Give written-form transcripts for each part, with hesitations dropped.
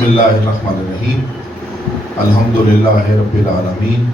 بسم اللہ الرحمن الرحیم الحمدللہ رب العالمین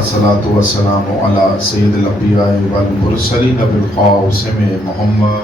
الصلاۃ والسلام علی سید الانبیاء والمرسلین بالقاسم محمد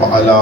وعلی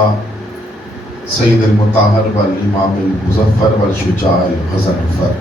سید المطہر والامام المظفر والشجاع الغضنفر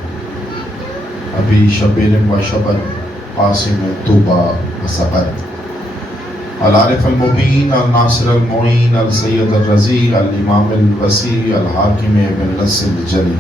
ابی شبیر و شبر قاسم طوبى وصبر العارف المبین الناصر المعین السید الرضی الامام الوسیع الحاکم بالنص الجلی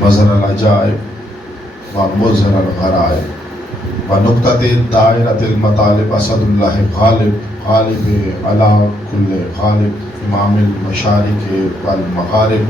مظہر العجائب و مظہر الغرائب و نقطۃ دائرۃ المطالب اسد اللہ غالب غالب علی کل غالب امام المشارق والمغارب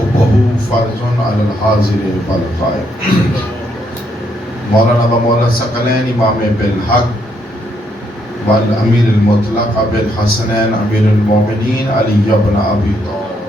حبہ فرض علی الحاضر والغائب مولانا و مولا ثقلین امام بالحق والامیر المطلق بالحسنین امیر المومنین علی بن ابی طالب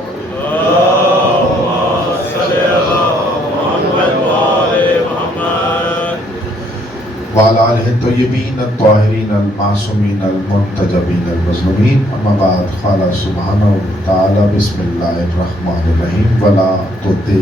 وعلی آلہ الطیبین الطاہرین المعصومین المنتجبین المظلومین اما بعد قال سبحانہ وتعالی بسم اللہ الرحمن الرحیم ولا تطع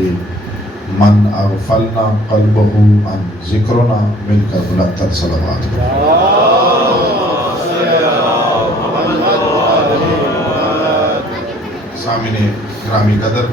من اغفلنا قلبہ عن ذکرنا مل کر بلند تر صلوات سامعین گرامی قدر،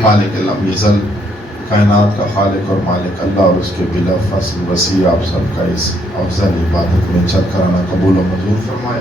مالک لم یزل، کائنات کا خالق اور مالک اللہ اور اس کے بلا فصل وسیع آپ سب کا اس افضل عبادت میں چل کرانا قبول و منظور فرمائے۔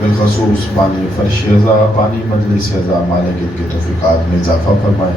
بالخصوص بانی فرش ازا، بانی مجلس ازا، مالک ان کے توفیقات میں اضافہ فرمائے۔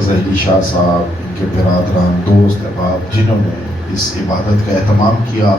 ظہری شاہ صاحب، ان کے برادران، دوست احباب جنہوں نے اس عبادت کا اہتمام کیا،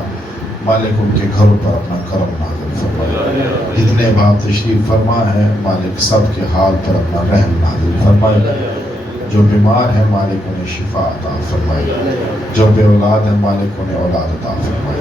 مالک ان کے گھروں پر اپنا کرم نازل فرمائے۔ جتنے احباب تشریف فرما ہے، مالک سب کے حال پر اپنا رحم نازل فرمائے۔ جو بیمار ہیں مالک انہیں شفا عطا فرمائے، جو بے اولاد ہیں مالک انہیں اولاد عطا فرمائے۔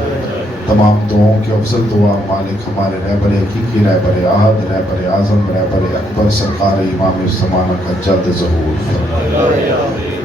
تمام دعاؤں کے افضل دعا مالک ہمارے رہبر حقیقی، رہبر احد، رہبر اعظم، رہبر اکبر سرکار امام الزمانہ کا جلد ظہور فرمائے۔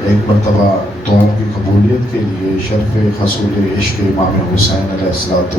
ایک مرتبہ دعاؤں کی قبولیت کے لیے شرف حصول عشق امام حسین علیہ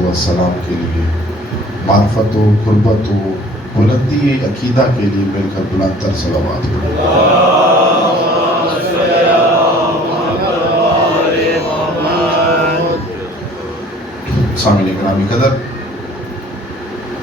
السلام کے لیے معرفت و قربت و بلندی عقیدہ کے لیے مل کر بلند تر صلوات سامعین گرامی قدر،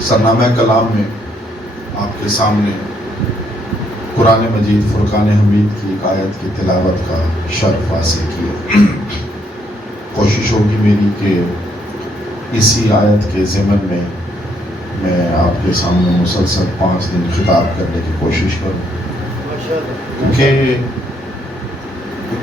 سرنامہ کلام میں آپ کے سامنے قرآن مجید فرقان حمید کی ایک آیت کی تلاوت کا شرف حاصل کیا۔ کوشش ہوگی میری کہ اسی آیت کے ضمن میں میں آپ کے سامنے مسلسل 5 دن خطاب کرنے کی کوشش کروں، کیونکہ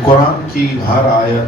قرآن کی ہر آیت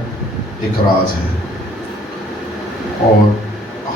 ایک راز ہے اور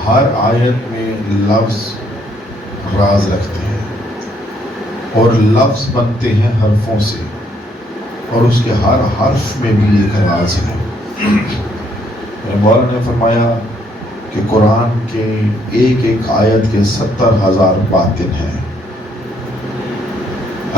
ہر آیت میں لفظ راز رکھتے ہیں اور لفظ بنتے ہیں حرفوں سے، اور اس کے ہر حرف میں بھی ایک راز ہے۔ میرے مولا نے فرمایا کہ قرآن کے ایک ایک آیت کے 70,000 باطن ہیں۔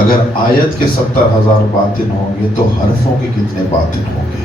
اگر آیت کے 70,000 باطن ہوں گے تو حرفوں کے کتنے باطن ہوں گے؟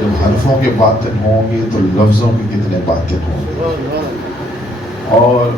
جب حرفوں کے باطن ہوں گے تو لفظوں کے کتنے باطن ہوں گے؟ اور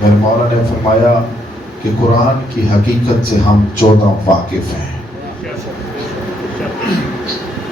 میرے مولا نے فرمایا کہ قرآن کی حقیقت سے ہم 14 واقف ہیں۔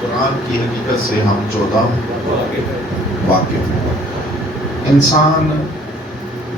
قرآن کی حقیقت سے ہم 14 واقف ہیں۔ انسان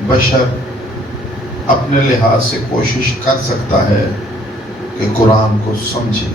بشر اپنے لحاظ سے کوشش کر سکتا ہے کہ قرآن کو سمجھے۔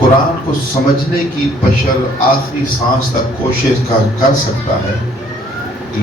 قرآن کو سمجھنے کی بشر آخری سانس تک کوشش کر سکتا ہے،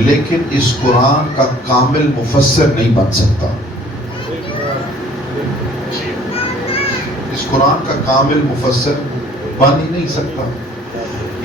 لیکن اس قرآن کا کامل مفسر نہیں بن سکتا۔ اس قرآن کا کامل مفسر بن ہی نہیں سکتا۔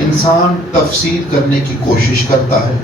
انسان تفسیر کرنے کی کوشش کرتا ہے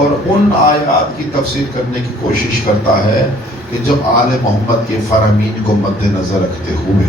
اور ان آیات کی تفسیر کرنے کی کوشش کرتا ہے کہ جب آل محمد کے فرامین کو مد نظر رکھتے ہوئے،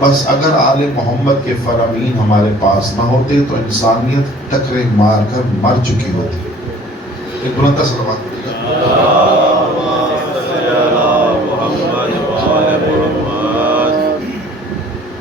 بس اگر آل محمد کے فرامین ہمارے پاس نہ ہوتے تو انسانیت ٹکرے مار کر مر چکی ہوتی۔ ایک بلند صلوات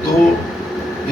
تو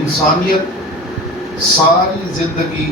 انسانیت ساری زندگی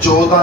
14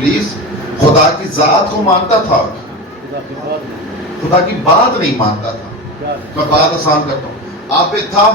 ابلیس خدا کی ذات کو مانتا تھا، خدا کی بات نہیں مانتا تھا. میں بات آسان کرتا ہوں. عابد تھا،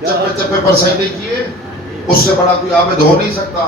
چپے چپے پر سجدے کیے، اس سے بڑا کوئی عابد ہو نہیں سکتا.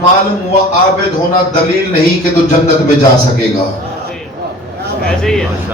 معلوم ہوا عابد ہونا دلیل نہیں کہ تو جنت میں جا سکے گا.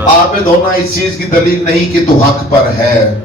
عابد ہونا اس چیز کی دلیل نہیں کہ تو حق پر ہے.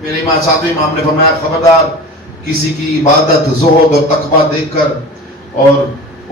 میرے امام ساتویں امام نے فرمایا خبردار کسی کی عبادت، زہد اور تقویٰ دیکھ کر اور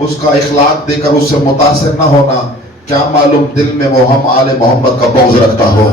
اس کا اخلاق دیکھ کر اس سے متاثر نہ ہونا، کیا معلوم دل میں وہ ہم آل محمد کا بغض رکھتا ہو.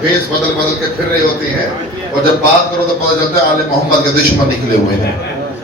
بھیس بدل کے پھر رہے ہوتے ہیں اور جب بات کرو تو پتہ چلتا ہے آل محمد کے دشمن نکلے ہوئے ہیں.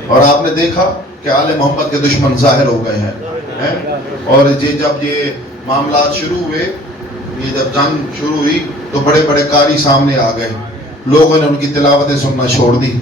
اور آپ نے دیکھا کہ آل محمد کے دشمن ظاہر ہو گئے ہیں. اور جب یہ معاملات شروع ہوئے، یہ جب جنگ شروع ہوئی تو بڑے بڑے قاری سامنے آ گئے. لوگوں نے ان کی تلاوتیں سننا چھوڑ دی.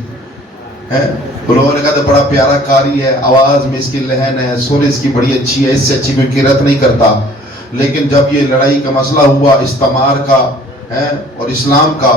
لوگوں نے کہا تو بڑا پیارا قاری ہے، آواز میں اس کی لہن ہے، سر اس کی بڑی اچھی ہے، اس سے اچھی کوئی قرات نہیں کرتا. لیکن جب یہ لڑائی کا مسئلہ ہوا استعمار کا اور اسلام کا،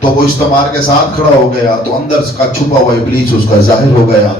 تو وہ استعمار کے ساتھ کھڑا ہو گیا تو اندر کا چھپا ہوا ابلیس اس کا ظاہر ہو گیا.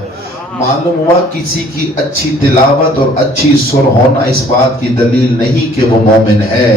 معلوم ہوا کسی کی اچھی تلاوت اور اچھی سر ہونا اس بات کی دلیل نہیں کہ وہ مومن ہے.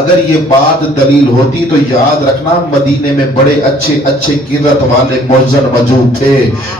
اگر یہ بات دلیل ہوتی تو یاد رکھنا مدینے میں بڑے اچھے اچھے قرت والے مؤذن موجود تھے،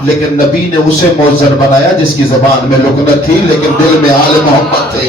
لیکن نبی نے اسے مؤذن بنایا جس کی زبان میں لکنت تھی لیکن دل میں آل محمد تھے.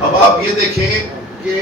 اب آپ یہ دیکھیں کہ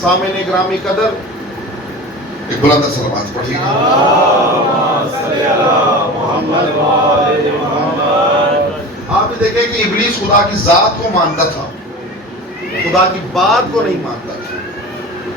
سامعین گرامی قدر ایک بلند سلوات پڑھیے. آپ یہ دیکھیں کہ ابلیس خدا کی ذات کو مانتا تھا، خدا کی بات کو نہیں مانتا تھا.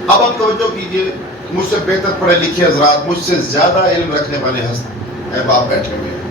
اب آپ توجہ کیجئے، مجھ سے بہتر پڑھے لکھے حضرات، مجھ سے زیادہ علم رکھنے والے احباب بیٹھے ہوئے ہیں.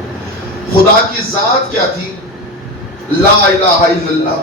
خدا کی ذات کیا تھی؟ لا الہ الا اللہ،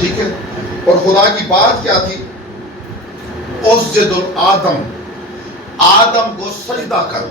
ٹھیک ہے. اور خدا کی بات کیا تھی؟ اسجد آدم، آدم کو سجدہ کر.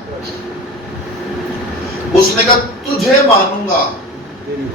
اس نے کہا تجھے مانوں گا،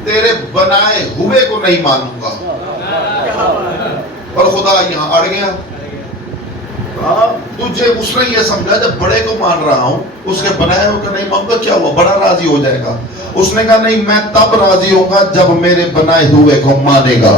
تیرے بنائے ہوئے کو نہیں مانوں گا. اور خدا یہاں اڑ گیا. تجھے اس نے یہ سمجھا جب بڑے کو مان رہا ہوں اس کے بنائے ہوئے کو نہیں مانوں گا، کیا ہوا؟ بڑا راضی ہو جائے گا. اس نے کہا نہیں، میں تب راضی ہوں گا جب میرے بنائے ہوئے کو مانے گا.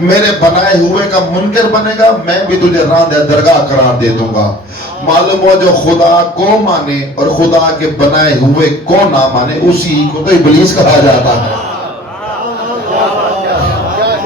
میرے بنائے ہوئے کا منکر بنے گا، میں بھی تجھے راندہ درگاہ قرار دے دوں گا. معلوم ہو جو خدا کو مانے اور خدا کے بنائے ہوئے کو نہ مانے اسی کو تو ابلیس کہا جاتا ہے.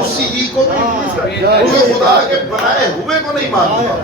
اسی ہی کو تو ابلیس کہا. جو خدا کے بنائے ہوئے کو نہیں مانتا،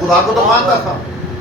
خدا کو تو مانتا تھا.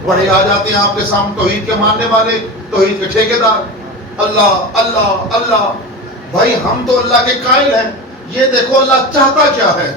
بڑے آ جاتے ہیں آپ کے سامنے توحید کے ماننے والے، توحید کے ٹھیکیدار، اللہ اللہ اللہ. بھائی ہم تو اللہ کے قائل ہیں. یہ دیکھو اللہ چاہتا کیا ہے،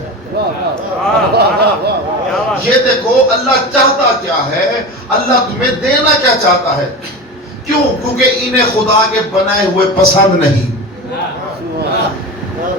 یہ دیکھو اللہ چاہتا کیا ہے، اللہ تمہیں دینا کیا چاہتا ہے. کیوں؟ کیونکہ انہیں خدا کے بنائے ہوئے پسند نہیں،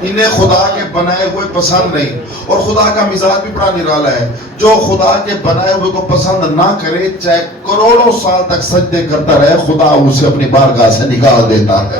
انہیں خدا کے بنائے ہوئے پسند نہیں. اور خدا کا مزاج بھی بڑا نرالا ہے. جو خدا کے بنائے ہوئے کو پسند نہ کرے، چاہے کروڑوں سال تک سجدے کرتا رہے، خدا اسے اپنی بارگاہ سے نکال دیتا ہے.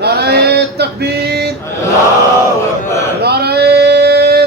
نعرہ تکبیر، نعرہ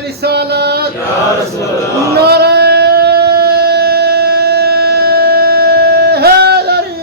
رسالت، نعرہ حیدری،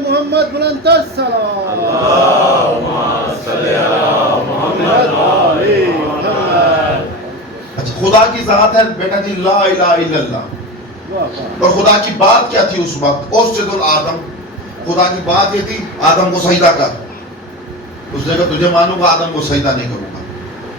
محمد بلند السلام. اچھا خدا کی ذات ہے بیٹا جی لا الہ الا اللہ. اور خدا کی بات کیا تھی اس وقت؟ اسجد آدم. خدا کی بات یہ تھی آدم کو سجدہ کر. اس نے کہا تجھے مانوں گا، آدم کو سجدہ نہیں کروں گا.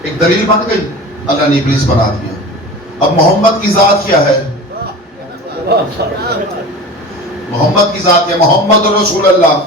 ایک دلیل بن گئی، اللہ نے ابلیس بنا دیا. اب محمد کی ذات کیا ہے؟ محمد کی ذات کیا؟ محمد رسول اللہ.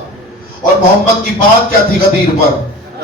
اور محمد کی بات کیا تھی غدیر پر؟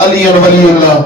علی ولی اللہ.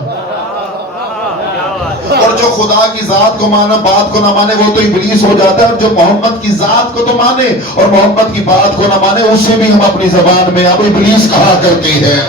اور جو خدا کی ذات کو مانا بات کو نہ مانے وہ تو ابلیس ہو جاتا ہے. اور جو محمد کی ذات کو تو مانے اور محمد کی بات کو نہ مانے اسے بھی ہم اپنی زبان میں اب ابلیس کہا کرتے ہیں.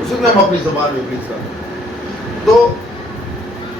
اسے بھی ہم اپنی زبان میں ابلیس کہا. تو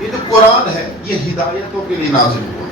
یہ جو قرآن ہے یہ ہدایتوں کے لیے نازل ہوا.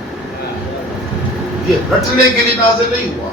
یہ رٹنے کے لیے نازل نہیں ہوا.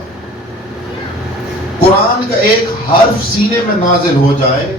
قرآن کا ایک حرف سینے میں نازل ہو جائے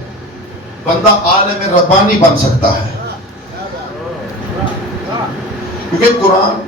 بندہ عالم ربانی بن سکتا ہے. کیونکہ قرآن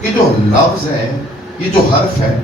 کے جو لفظ ہیں، یہ جو حرف ہے،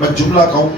میں جملہ کہوں،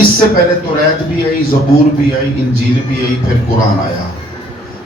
اس سے پہلے توریت بھی آئی، زبور بھی آئی، انجیل بھی آئی، پھر قرآن آیا.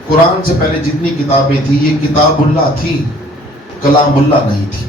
قرآن سے پہلے جتنی کتابیں تھیں یہ کتاب اللہ تھی، کلام اللہ نہیں تھی.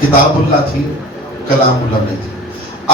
کتاب اللہ تھی، کلام اللہ نہیں تھی.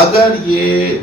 اگر یہ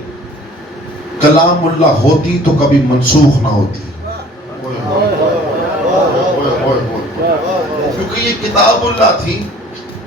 کلام اللہ ہوتی تو کبھی منسوخ نہ ہوتی، کیونکہ یہ کتاب اللہ تھی،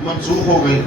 منسوخ ہو گئی.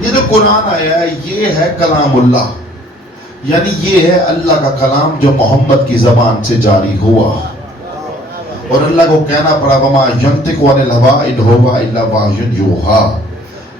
یہ جو قرآن آیا ہے یہ ہے کلام اللہ، یعنی یہ ہے اللہ کا کلام جو محمد کی زبان سے جاری ہوا. اور اللہ کو کہنا پڑا وما ینطق عن الہوا ان ہوا الا وحی یوحی،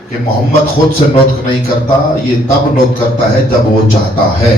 کہ محمد خود سے نطق نہیں کرتا، یہ تب نطق کرتا ہے جب وہ چاہتا ہے.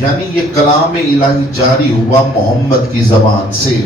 یعنی یہ کلام الہی جاری ہوا محمد کی زبان سے.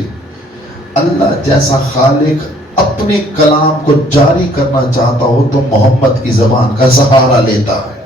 اللہ جیسا خالق اپنے کلام کو جاری کرنا چاہتا ہو تو محمد کی زبان کا سہارا لیتا ہے.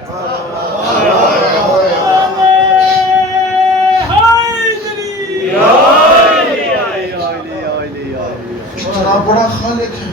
اتنا بڑا خالق ہے،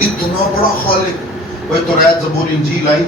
اتنا بڑا خالق. بھائی توریت زبور انجیل آئی،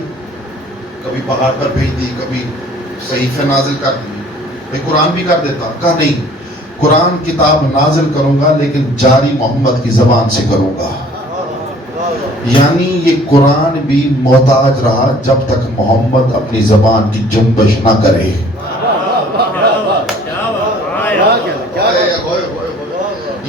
کبھی پہاڑ پر بھیج دی، کبھی صحیفے نازل کر دی. بھائی قرآن بھی کر دیتا، کہا نہیں، قرآن کتاب نازل کروں گا لیکن جاری محمد کی زبان سے کروں گا. یعنی یہ قرآن بھی محتاج رہا جب تک محمد اپنی زبان کی جنبش نہ کرے.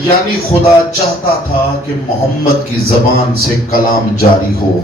یعنی خدا چاہتا تھا کہ محمد کی زبان سے کلام جاری ہو.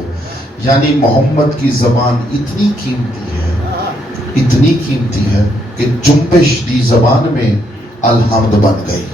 یعنی محمد کی زبان اتنی قیمتی ہے، اتنی قیمتی ہے کہ جنبش دی زبان میں الحمد بن گئی،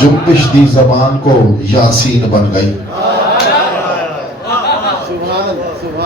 جنبش دی زبان کو یاسین بن گئی،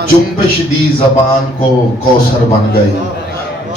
جنبش دی زبان کو کوثر بن گئی،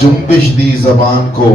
جنبش دی زبان کو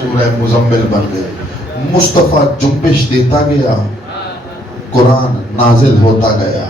سورہ مزمل بن گئی. مصطفیٰ جنبش دیتا گیا، قرآن نازل ہوتا گیا.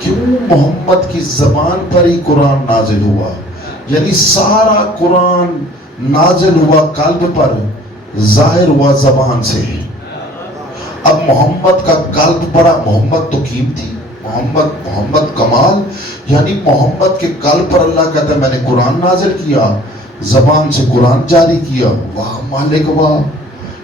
کیوں؟ محمد کی زبان پر ہی قرآن نازل ہوا. یعنی سارا قرآن نازل ہوا قلب پر، ظاہر ہوا زبان سے. اب محمد کا قلب بڑا، محمد تو قیمتی، محمد کمال. یعنی محمد کے قلب پر اللہ کہتا ہے میں نے قرآن نازل کیا، زبان سے قرآن جاری کیا. واہ مالک واہ،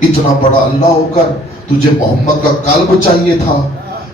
اتنا بڑا اللہ ہو کر تجھے محمد کا قلب چاہیے تھا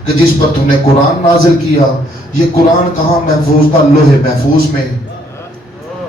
کہ جس پر تم نے قرآن نازل کیا. یہ قرآن کہاں محفوظ تھا؟ لوح محفوظ میں.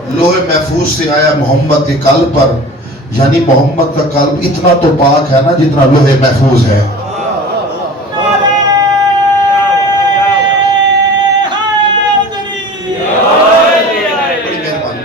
لوح محفوظ سے آیا محمد کے قلب پر. یعنی محمد کا قلب اتنا تو پاک ہے نا جتنا لوح محفوظ ہے.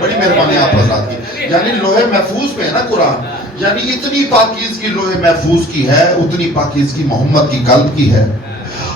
بڑی مہربانی آپ حضرات کی. یعنی لوح محفوظ میں ہے نا قرآن. یعنی اتنی پاکیزگی لوح محفوظ کی ہے، اتنی پاکیزگی محمد کی قلب کی ہے.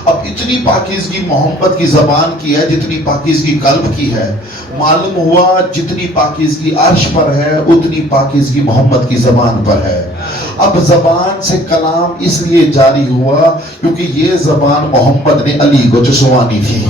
اب اتنی پاکیزگی محمد کی زبان کی ہے جتنی پاکیزگی قلب کی ہے. معلوم ہوا جتنی پاکیزگی عرش پر ہے اتنی پاکیزگی محمد کی زبان پر ہے. اب زبان سے کلام اس لیے جاری ہوا کیونکہ یہ زبان محمد نے علی کو چسوانی تھی.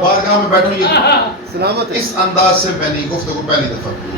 بارگاہ میں بیٹھوں یہ اس انداز سے میں نے گفتگو پہلی دفعہ کی.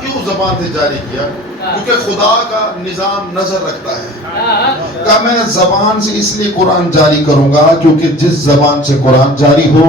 کیوں زبان سے جاری کیا؟ کیونکہ خدا کا نظام نظر رکھتا ہے کہ میں زبان سے اس لیے قرآن جاری کروں گا کیونکہ جس زبان سے قرآن جاری ہو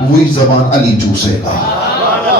وہی زبان علی چوسے گا،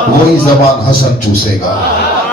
وہی زبان حسن چوسے گا،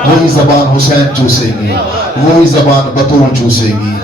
وہی زبان حسین چوسے گی، وہی زبان بطول چوسے گی.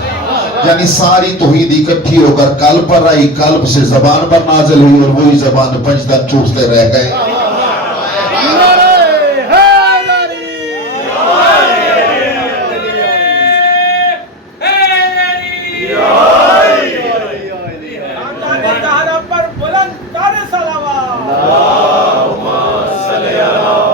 یعنی ساری توحید اکٹھی ہو کر قلب پر آئی، قلب سے زبان پر نازل ہوئی اور وہی زبان پنجدن چوستے رہ گئے.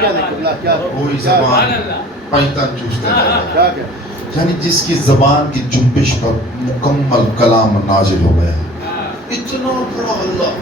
کہنے قبلہ کیا وہی زبان پیتن چوستے رہے. کیا کہنے یعنی جس کی زبان کی جنبش پر مکمل کلام نازل ہو گیا. اتنا بڑا اللہ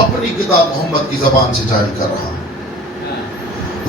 اپنی کتاب محمد کی زبان سے جاری کر رہا ہے.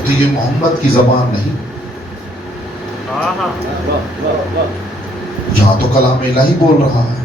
تو یہ محمد کی زبان نہیں, یہاں تو کلام الہی بول رہا ہے.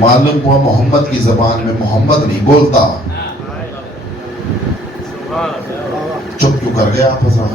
معلوم ہوا محمد کی زبان میں محمد نہیں بولتا. چپ کیوں کر گیا آپ حضرات؟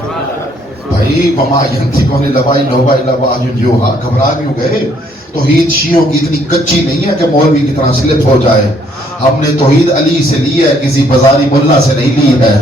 بھائی وما ینطق لوائی لوائی لوائی یوہا, گھبرا کیوں گئے؟ توحید شیعوں کی اتنی کچی نہیں ہے کہ مولوی کی طرح سلپ ہو جائے. ہم نے توحید علی سے لی ہے, کسی بازاری ملا سے نہیں لی ہے.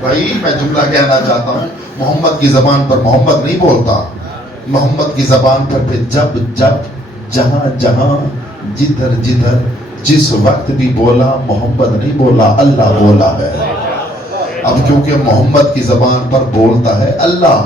بھائی میں جملہ کہنا چاہتا ہوں, محمد کی زبان پر محمد نہیں بولتا. محمد کی زبان پر جب جب جہاں جہاں جدھر جدھر جس وقت بھی بولا محمد نہیں بولا, اللہ بولا ہے. اب کیونکہ محمد کی زبان پر بولتا ہے اللہ,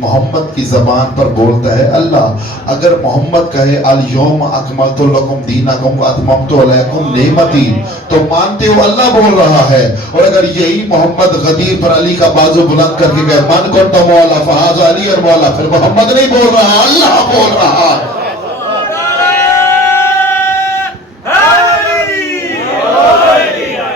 محمد کی زبان پر بولتا ہے اللہ. اگر محمد کہے الیوم اکملت لکم دینکم واتممت علیکم نعمتی, تو مانتے ہو اللہ بول رہا ہے. اور اگر یہی محمد غدیر پر علی کا بازو بلند کر کے گئے من کنت مولا فہذا علی اور مولا, پھر محمد نہیں بول رہا, اللہ بول رہا ہے.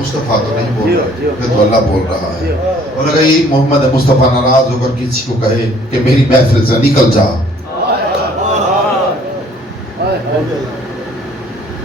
مصطفیٰ تو نہیں بول رہا, یہ تو اللہ بول رہا ہے. اور اگر یہ محمد مصطفیٰ ناراض ہو کر کسی کو کہے کہ میری محفل سے نکل جا,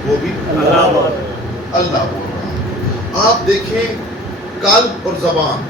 وہ بھی اللہ بول رہا ہے. آپ دیکھیں قلب اور زبان,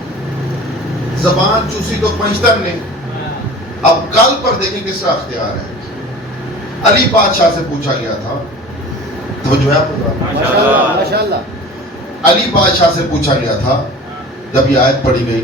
زبان چوسی تو پنجتن نے, اب قلب پر دیکھیں کس کا اختیار ہے. علی بادشاہ سے پوچھا گیا تھا, توجہ ہے ماشاءاللہ, علی بادشاہ سے پوچھا گیا تھا جب یہ آیت پڑھی گئی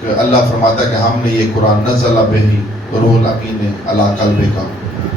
کہ اللہ فرماتا ہے کہ ہم نے یہ قرآن نزل بہی روح الامین علی قلبک,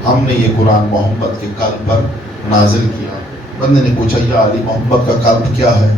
ہم نے یہ قرآن محمد کے قلب پر نازل کیا. بندے نے پوچھا یا علی محمد کا قلب کیا ہے؟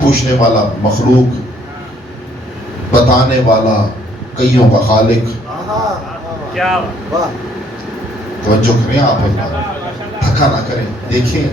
پوچھنے والا مخلوق, بتانے والا کئیوں کا خالق. توجہ کریں آپ, تھکا نہ کریں. دیکھیں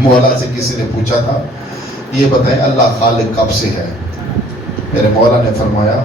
مولا سے کسی نے پوچھا تھا یہ بتائیں اللہ خالق کب سے ہے؟ میرے مولا نے فرمایا,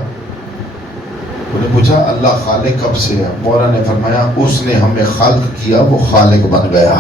انہیں پوچھا اللہ خالق کب سے ہے؟ مولا نے فرمایا اس نے ہمیں خلق کیا, وہ خالق بن گیا.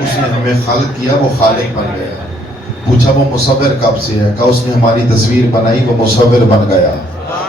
اس نے ہمیں خلق کیا, وہ خالق بن گیا. پوچھا وہ مصور کب سے ہے؟ کہا اس نے ہماری تصویر بنائی, وہ مصور بن گیا.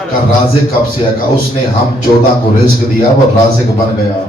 کہا رازق کب سے ہے؟ کہا اس نے ہم 14 کو رزق دیا, وہ رازق بن گیا.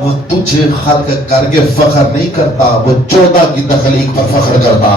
وہ تجھے خلق کر کے فخر نہیں کرتا, وہ 14 کی تخلیق پر فخر کرتا.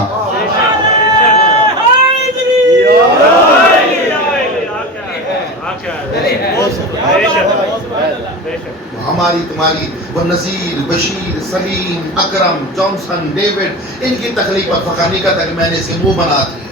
ہماری تمہاری وہ نذیر, بشیر, سلیم, اکرم, جانسن, ڈیوڈ, ان کی تخلیق پر فخر نہیں کرتا کہ میں نے اس کے منہ بنا دیے.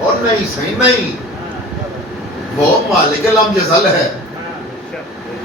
اور نہیں صحیح نہیں, وہ مالک لم یزل ہے.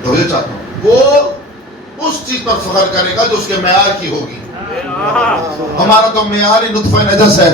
تو یہ چاہتا ہوں وہ اس چیز پر فخر کرے گا جو اس کے معیار کی ہوگی. ہمارا تو معیار ہی نطفہ نجس ہے.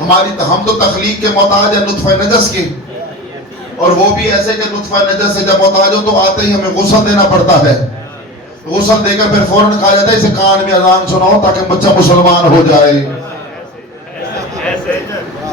ہم تو تخلیق کے محتاج ہیں نطفہ نجس کے, اور وہ بھی ایسے کہ نطفہ نجس سے جب محتاج ہو تو آتے ہی ہمیں غسل دینا پڑتا ہے. غسل دے کر پھر فوراً کہا جاتا ہے اسے کان میں اذان سناؤ تاکہ بچہ مسلمان ہو جائے.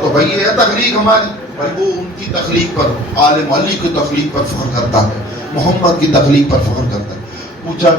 تو بھئی یہ ہے تخلیق ہماری. بھئی وہ ان کی تخلیق پر, عالم علی کی تخلیق پر فخر کرتا ہے, محمد کی تخلیق پر فخر کرتا ہے. پوچھا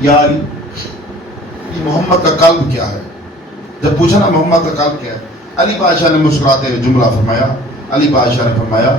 یا علی یہ محمد کا قلب کیا ہے؟ جب پوچھا نا محمد کا قلب کیا ہے, علی بادشاہ نے مسکراتے ہوئے جملہ فرمایا. علی بادشاہ نے فرمایا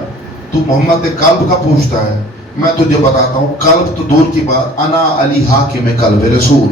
تو محمد کے قلب کا پوچھتا ہے, میں تجھے بتاتا ہوں قلب تو دور کی بات, انا علی حاکم قلب رسول.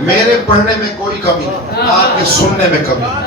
میرے پڑھنے میں کوئی کمی نہیں, آپ کے سننے میں کمی نہیں.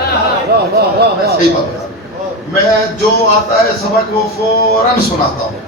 صحیح بات ہے, میں جو آتا ہے سبق وہ فوراً سناتا ہوں.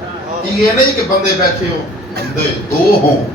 یہ نہیں کہ بندے بیٹھے ہوں, بندے 2 ہوں,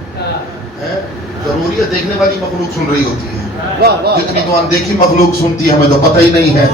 ضروری ہے دیکھنے والی مخلوق سن رہی ہوتی ہے. جتنی تو اندیکھی مخلوق سنتی ہے ہمیں تو پتہ ہی نہیں ہے.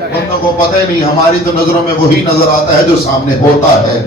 بندوں کو پتہ ہی نہیں, ہماری تو نظروں میں وہی نظر آتا ہے جو سامنے ہوتا ہے.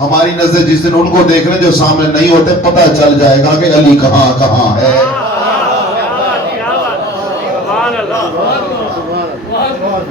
ہماری نظر جس دن ان کو دیکھ رہے جو سامنے نہیں ہوتے, پتہ چل جائے گا کہ علی کہاں کہاں ہے.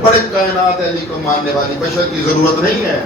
بڑے کائنات علی کو ماننے والی بشر کی ضرورت نہیں ہے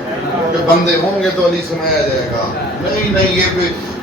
کہ بندے ہوں گے تو علی سمایا جائے گا. نہیں, یہ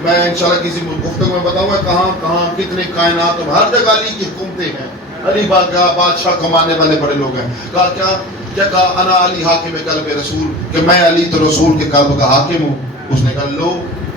میں انشاءاللہ کسی گفتگو میں بتاؤں گا کہاں کہاں کتنے کائنات, ہر جگہ علی کی حکومتیں ہیں. علی بادشاہ کمانے والے بڑے لوگ ہیں. کہا کیا کہا, انا علی حاکم قلب رسول, کہ میں علی تو رسول کے قلب کا حاکم ہوں. اس نے کہا لو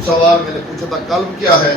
سوال میں نے پوچھا تھا قلب کیا ہے,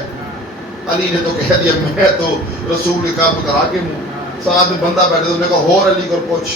علی نے تو کہہ دیا میں تو رسول کے قلب کا حاکم ہوں. ساتھ میں بندہ بیٹھے, انہوں نے کہا اور علی کو پوچھ,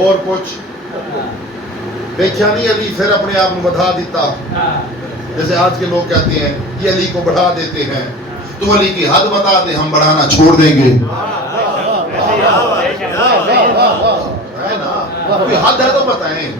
اور پوچھ. دیکھا نہیں علی پھر اپنے آپ کو بڑھا دیتا, جیسے آج کے لوگ کہتے ہیں یہ علی کو بڑھا دیتے ہیں. تو علی کی حد بتا دے, ہم بڑھانا چھوڑ دیں گے. کوئی حد ہے تو بتائیں,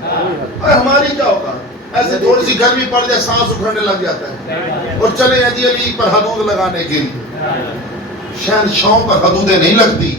ہماری کیا ہوگا. ایسے تھوڑی سی گرمی پڑ جائے سانس اکھڑنے لگ جاتا ہے, اور چلے جی علی پر حدود لگانے کے لیے. شہنشاہوں پر حدودیں نہیں لگتی.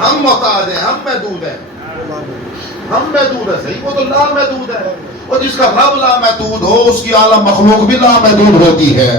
ہم محتاج ہیں, ہم محدود ہیں, ہم محدود ہیں. صحیح, وہ تو لا محدود ہے, اور جس کا رب لا محدود ہو اس کی اعلیٰ مخلوق بھی لا محدود ہوتی ہے.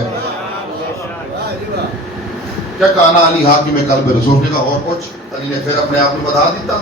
کیا کہنا علی حاکم قلب رسول نے کہا اور کچھ. علی نے پھر اپنے آپ کو بتا دیتا.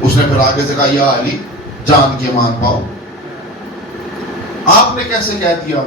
اس نے پھر آگے سے کہا یا علی جان کے مان پاؤ. آپ نے کیسے کہہ دیا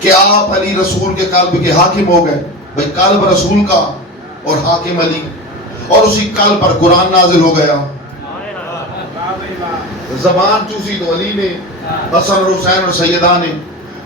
کہ آپ علی رسول کے قلب کے حاکم ہو گئے؟ بھئی قلب رسول کا اور حاکم علی, اور اسی قلب پر قرآن نازل ہو گیا. زبان چوسی تو علی نے, حسن اور حسین اور سیدہ نے,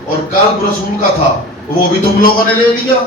اور قلب رسول کا تھا وہ بھی تم لوگوں نے لے لیا.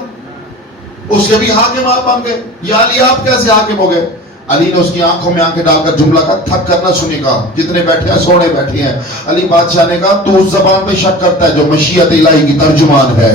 اس کے بھی حاکم آپ بن گئے. یا علی آپ کیسے حاکم ہو گئے؟ علی نے اس کی آنکھوں میں آنکھیں ڈال کر جملہ کا تھک کرنا سنے گا, جتنے بیٹھے ہیں سونے بیٹھے ہیں. علی بادشاہ نے کہا تو اس زبان پہ شک کرتا ہے جو مشیت الہی کی ترجمان ہے.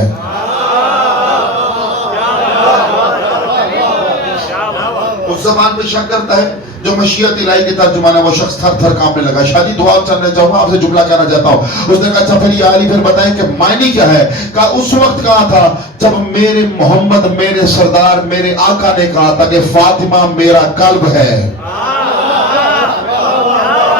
اس زبان پہ شک کرتا ہے جو مشیت الہی کی ترجمان ہے. وہ شخص تھر تھر کانپنے لگا. شادی دعا چلنے چاہوں گا, آپ سے جملہ کہنا چاہتا ہوں. اس نے کہا اچھا پھر یا علی پھر بتائیں کہ معنی کیا ہے. کہا اس وقت کہا تھا جب میرے محمد, میرے سردار, میرے آقا نے کہا تھا کہ فاطمہ میرا قلب ہے.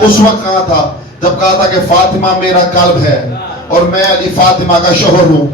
اس وقت کہا تھا جب کہا تھا کہ فاطمہ میرا قلب ہے, اور میں علی فاطمہ کا شوہر ہوں,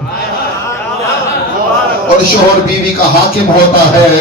اور شوہر بیوی کا حاکم ہوتا ہے.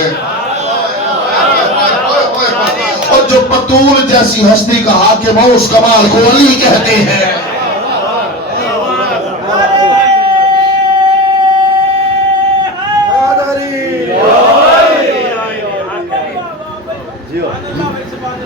اور جو بطول جیسی ہستی کا حاکم ہو اس کمال کو علی کہتے ہیں.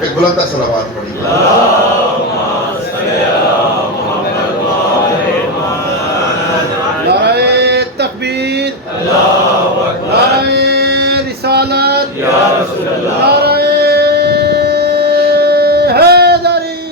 ایک بلند صلوات پڑھی. نعرہ تکبیر, نعرہ رسالت, نعرہ حیدری,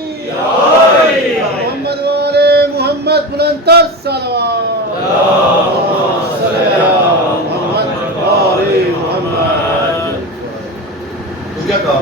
محمد والے محمد, بلند تر صلوات. محمد والے محمد. تو کیا کہا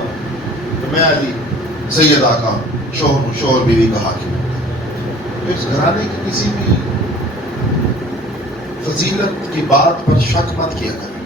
کہ میں علی سید آقا شوہر ہوں, شوہر بیوی کا حاکم ہوں. اس گھرانے کی کسی بھی فضیلت کی بات پر شک مت کیا کریں,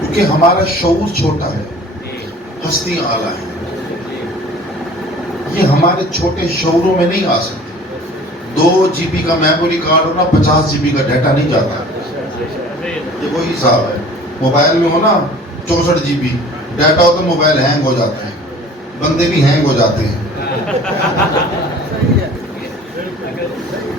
کیونکہ ہمارا شعور چھوٹا ہے, ہستیاں اعلیٰ ہیں. یہ ہمارے چھوٹے شعوروں میں نہیں آ سکتے. 2 GB کا میموری کارڈ ہونا 50 GB کا ڈیٹا نہیں جاتا. یہ وہی حساب ہے. موبائل میں ہونا 64 GB ڈیٹا ہو تو موبائل ہینگ ہو جاتا ہے, بندے بھی ہینگ ہو جاتے ہیں.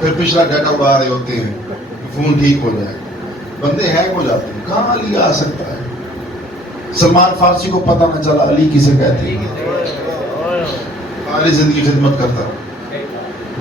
پھر پچھلا ڈیٹا اڑا رہے ہوتے ہیں, فون ٹھیک ہو جائے, بندے ہینگ ہو جاتے ہیں. کہاں علی آ سکتا ہے؟ سلمان فارسی کو پتہ نہ چلا علی کسے کہتے ہیں, ساری زندگی خدمت کرتا رہا.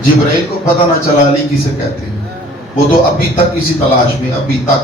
جبرائیل کو پتہ نہ چلا علی کسے کہتے ہیں, وہ تو ابھی تک اسی تلاش میں, ابھی تک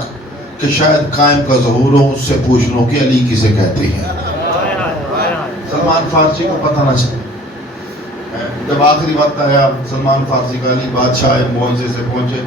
کہ شاید قائم کا ظہور ہو, اس سے پوچھ لو کہ علی کسے کہتے ہیں. سلمان فارسی کو پتہ نہ چلا. جب آخری وقت آیا سلمان فارسی کا, علی بادشاہ معاوضے سے پہنچے,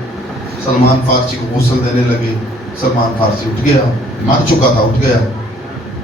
سلمان فارسی کو غسل دینے لگے. سلمان فارسی اٹھ گیا, مر چکا تھا, اٹھ گیا.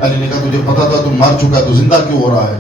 علی نے کہا تجھے پتا تھا تم مر چکا ہے تو زندہ کیوں ہو رہا ہے؟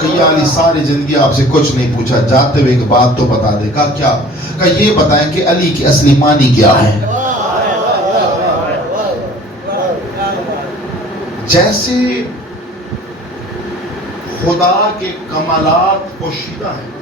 کہ یا علی ساری زندگی آپ سے کچھ نہیں پوچھا، جاتے ہوئے ایک بات تو بتا دے. کہا کیا؟ کہ یہ بتائیں کہ علی کی اصلی معنی کیا ہے. جیسے خدا کے کمالات پوشیدہ ہیں،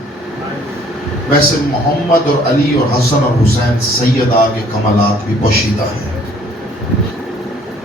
ویسے محمد اور علی اور حسن اور حسین سیدہ کے کمالات بھی پوشیدہ ہیں.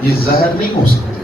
یہ ظاہر نہیں ہو سکتے،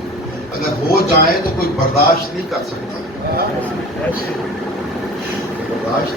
اگر ہو جائیں تو کوئی برداشت نہیں کر سکتا. برداشت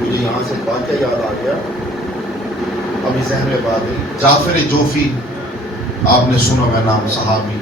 مجھے یہاں سے واقعہ یاد آ گیا، ابھی ذہن میں بات ہے. جعفر جوفی آپ نے سنا ہے نام، صحابی،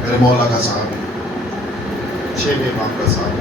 میرے مولا کا صحابی، 6 امام کا صحابی.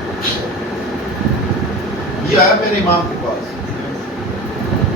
یہ آیا میرے امام کے پاس،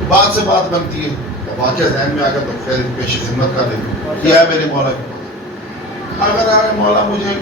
بات سے بات بنتی ہے، واقعہ ذہن میں آ گیا تو خیر پیش خدمت کر دیتے. یہ آیا میرے مولا کے پاس، اگر آئے مولا مجھے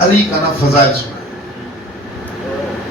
علی کا نا فضائل سنائے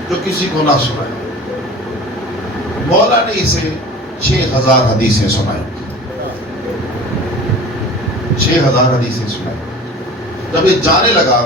جو کسی کو نہ سنائے. مولا نے اسے 6000 حدیثیں سنائیں، 6000 حدیثیں سنائیں. جب یہ جانے لگا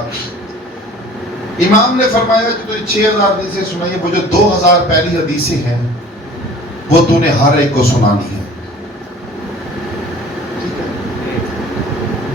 امام نے فرمایا کہ تو 6000 حدیثیں سنائی، وہ جو 2000 پہلی حدیثیں ہیں وہ تو نے ہر ایک کو سنانی ہے.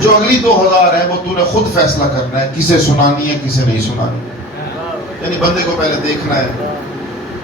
جو اگلی 2000 ہے وہ تو نے خود فیصلہ کرنا ہے کسے سنانی ہے کسے نہیں سنانی ہے. یعنی بندے کو پہلے دیکھنا ہے،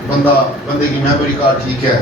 بندے کی میموری کارڈ ٹھیک ہے،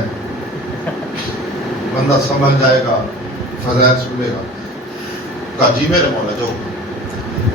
بندہ سمجھ جائے گا، فضائل سنے گا. کہا جی میرے مولا جو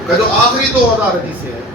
کہ جو آخری 2000 حدیثیں ہیں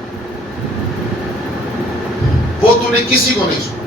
وہ تو نے کسی کو نہیں سنا،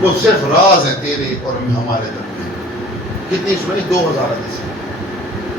وہ صرف راز ہے تیرے اور ہمارے درمیان. کتنی سنائی؟ 2000 حدیثیں.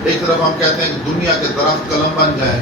ایک طرف ہم کہتے ہیں کہ دنیا کے درخت قلم بن جائیں،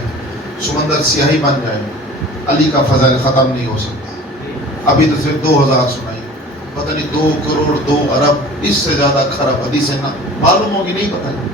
سمندر سیاہی بن جائے، علی کا فضائل ختم نہیں ہو سکتا. ابھی تو صرف 2000 سنائی، پتہ نہیں 2 کروڑ 2 ارب اس سے زیادہ خراب حدیثیں نہ معلوم ہوگی، نہیں پتہ نہیں.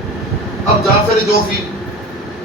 اب جعفر جوفی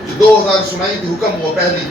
جو 2000 سنائی تھی، حکم ہوا پہلی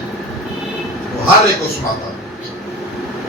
وہ ہر ایک کو سناتا.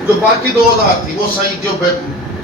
جو باقی 2000 تھی وہ صحیح جو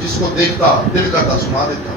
جس کو دیکھتا دل کرتا سنا دیتا.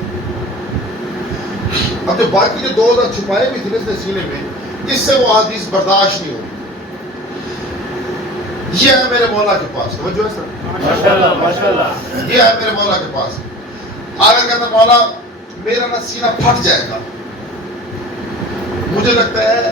اب جو باقی جو 2000 چھپائے بھی تھے اس نے سینے میں، اس سے وہ حدیث برداشت نہیں ہوئی. یہ ہے میرے مولا کے پاس، توجہ ہے سر، ماشاءاللہ ماشاءاللہ. یہ ہے میرے مولا کے پاس. آگے کہتا مولا میرا نا سینہ پھٹ جائے گا، مجھے لگتا ہے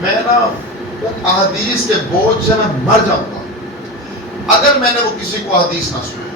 میں نا احادیث کے بوجھ سے میں مر جاؤں گا اگر میں نے وہ کسی کو حدیث نہ سنی.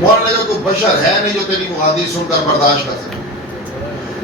مولا نے کہا کوئی بشر ہے نہیں جو تیری وہ حدیث سن کر برداشت کر سکے.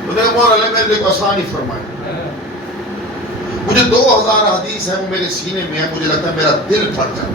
تو نے کہا مولا نے میرے لیے آسانی فرمائی، مجھے 2000 حدیث ہے وہ میرے سینے میں ہے، مجھے لگتا ہے میرا دل پھٹ جائے.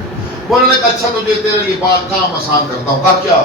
مولا نے کہا اچھا تجھے تیرے لیے بات کام آسان کرتا ہوں. کہا کیا؟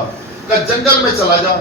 کہا جنگل میں چلا جا،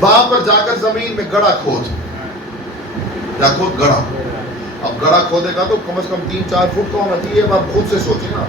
وہاں پر جا کر زمین میں گڑھا کھود. کیا کھود؟ گڑھا. اب گڑھا کھودے گا تو کم از کم 3-4 فٹ کا ہونا چاہیے. اب آپ خود سے سوچیں نا،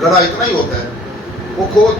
گڑھا اتنا ہی ہوتا ہے. وہ کھود،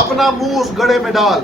اپنا منہ اس گڑھے میں ڈال،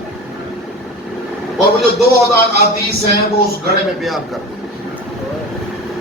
اور وہ جو 2000 حدیث ہیں وہ اس گڑھے میں بیان کر دیں،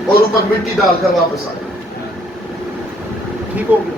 اور اوپر مٹی ڈال کر واپس آ جائے. ٹھیک ہو گیا؟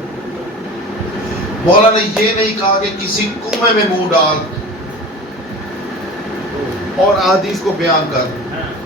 مولا نے یہ نہیں کہا کہ کسی کنویں میں منہ ڈال اور حدیث کو بیان کر،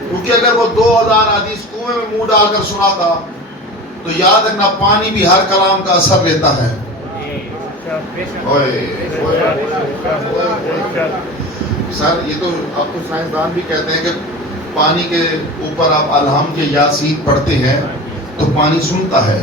کیونکہ اگر وہ 2000 حدیث کنویں میں منہ ڈال کر سناتا تو یاد رکھنا پانی بھی ہر کلام کا اثر لیتا ہے. سر یہ تو آپ کو سائنسدان بھی کہتے ہیں کہ پانی کے اوپر آپ الحمد یا یاسین پڑھتے ہیں تو پانی سنتا ہے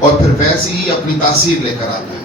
اور پھر ویسے ہی اپنی تاثیر لے کر آتا ہے.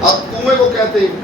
اب کنویں کو کہتے ہیں،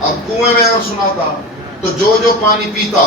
اب کنویں میں اگر سناتا تو جو پانی پیتا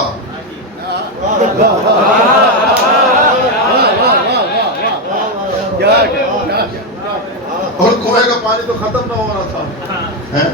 اور کنویں کا پانی تو ختم نہ ہونا تھا،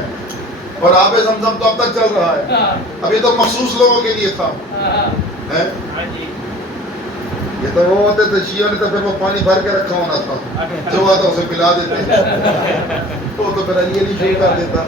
اور آب زمزم تو اب تک چل رہا ہے. اب یہ تو مخصوص لوگوں کے لیے تھا. یہ تو وہ ہوتے تھے شیعوں نے تو پھر وہ پانی بھر کے رکھا ہونا تھا، جو آتا اسے پلا دیتے، وہ تو پھر یہ نہیں شروع کر دیتا.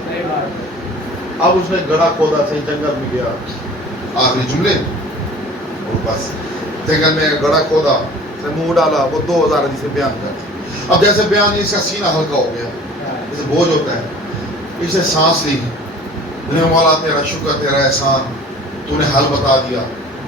اب اس نے گڑھا کھودا، صحیح جنگل میں گیا، آخری جملے اور بس جنگل میں گڑھا کھودا، منہ ڈالا، وہ 2000 حدیثیں بیان کر دی. اب جیسے بیان اس کا سینہ ہلکا ہو گیا، جیسے بوجھ ہوتا ہے، اسے سانس لی. مولا تیرا شکر، تیرا احسان، تو نے حل بتا دیا.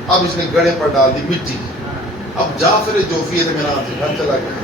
اب اس نے گڑھے پر ڈال دی مٹی، اب جعفر جوفی نے میرا ہاتھ چلا گیا.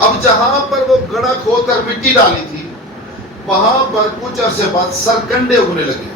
اب جہاں پر وہ گڑھا کھود کر مٹی ڈالی تھی وہاں پر کچھ عرصے بعد سرکنڈے اگنے لگے,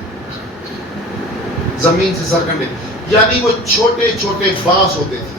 زمین سے سرکنڈے, یعنی وہ چھوٹے چھوٹے بانس ہوتے تھے.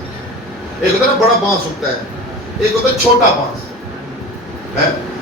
ایک ہوتا ہے نا بڑا بانس ہوتا ہے, ایک ہوتا ہے چھوٹا بانس.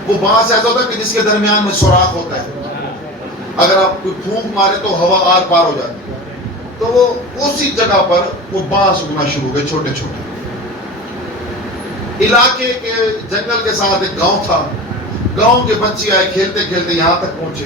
وہ بانس ایسا ہوتا ہے کہ جس کے درمیان میں سوراخ ہوتا ہے, اگر آپ کوئی پھونک مارے تو ہوا آر پار ہو جاتی ہے. تو وہ اسی جگہ پر وہ بانس اگنا شروع ہو گئے چھوٹے چھوٹے. علاقے کے جنگل کے ساتھ ایک گاؤں تھا, گاؤں کے بچے آئے کھیلتے کھیلتے یہاں تک پہنچے.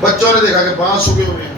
بچوں نے دیکھا کہ بانس اگے ہوئے ہیں,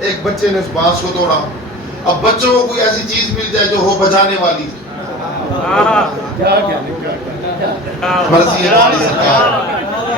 ایک بچے نے اس بانس کو توڑا. اب بچوں کو کوئی ایسی چیز مل جائے جو ہو بجانے والی, مرضی ہے ہماری سرکار,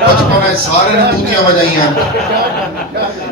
بچپن میں سارے نے توتیاں بجائی ہیں.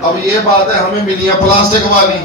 اب یہ بات ہے ہمیں ملی ہے پلاسٹک والی.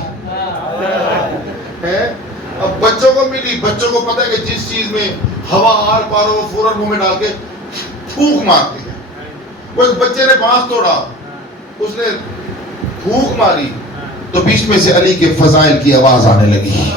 اب بچوں کو ملی, بچوں کو پتہ ہے کہ جس چیز میں ہوا آر پار ہو فوراً منہ میں ڈال کے پھونک مارتے ہیں. وہ ایک بچے نے بانس توڑا, اس نے پھونک ماری تو بیچ میں سے علی کے فضائل کی آواز آنے لگی.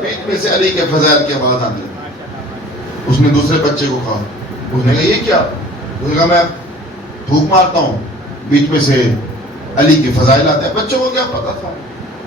بیچ میں سے علی کے فضائل کی آواز آنے لگی. اس نے دوسرے بچے کو کہا, اس نے کہا یہ کیا؟ اس نے کہا میں پھونک مارتا ہوں بیچ میں سے علی کے فضائل آتے ہیں. بچوں کو کیا پتا تھا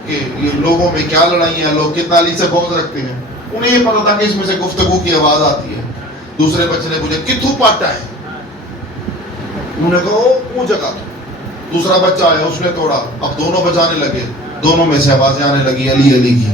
کہ یہ لوگوں میں کیا لڑائی ہیں, لوگ کتنا علی سے بغض رکھتے ہیں. انہیں یہ پتا تھا کہ اس میں سے گفتگو کی آواز آتی ہے. دوسرے بچے نے پوچھا کتھو پاٹا ہے؟ انہوں نے کہا وہ جگہ. دوسرا بچہ آیا, اس نے توڑا. اب دونوں بجانے لگے, دونوں میں سے آوازیں آنے لگی علی علی کی.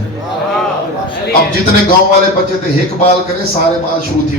اب جتنے گاؤں والے بچے تھے ایک بال کرے سارے بال شروع تھی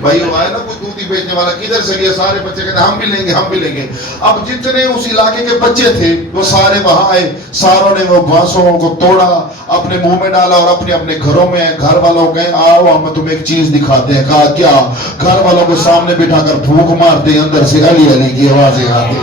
بھائی. وہ آئے نا کوئی دودھی بیچنے والا, کدھر سے لیا؟ سارے بچے کہتے ہم بھی لیں گے ہم بھی لیں گے. اب جتنے اس علاقے کے بچے تھے وہ سارے وہاں آئے, ساروں نے وہ بانسوں کو توڑا, اپنے منہ میں ڈالا اور اپنے اپنے گھروں میں. گھر والوں گئے آؤ ہم تمہیں ایک چیز دکھاتے ہیں. کہا کیا؟ گھر والوں کو سامنے بٹھا کر پھونک مارتے, اندر سے علی علی کی آوازیں آتی.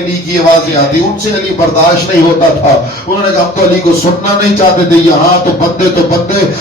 علی کی آوازیں آتی. ان سے علی برداشت نہیں ہوتا تھا. انہوں نے کہا ہم تو علی کو سننا نہیں چاہتے تھے. یہاں تو بندے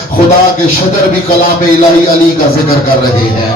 خدا کے شجر بھی کلام الہی علی کا ذکر کر رہے ہیں,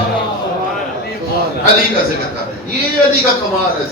علی کا ذکر کر رہے ہیں. یہ علی کا کمال ہے.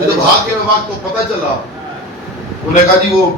جب بھاگ کے وقت تو پتہ چلا, انہوں نے کہا جی وہ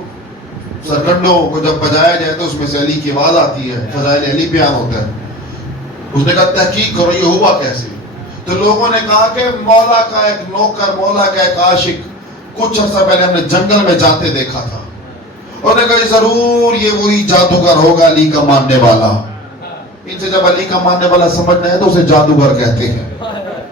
سرکنڈوں کو جب بجایا جائے تو اس میں سے علی کی آواز آتی ہے, فضائل علی بیان ہوتا ہے. اس نے کہا تحقیق کرو یہ ہوا کیسے؟ تو لوگوں نے کہا کہ مولا کا ایک نوکر, مولا کا ایک عاشق کچھ عرصہ پہلے ہم نے جنگل میں جاتے دیکھا تھا. انہوں نے کہا ضرور یہ وہی جادوگر ہوگا علی کا ماننے والا. ان سے جب علی کا ماننے والا سمجھنا ہے تو اسے جادوگر کہتے ہیں,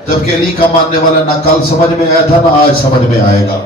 جبکہ علی کا ماننے والا نہ کل سمجھ میں آیا تھا نہ آج سمجھ میں آئے گا.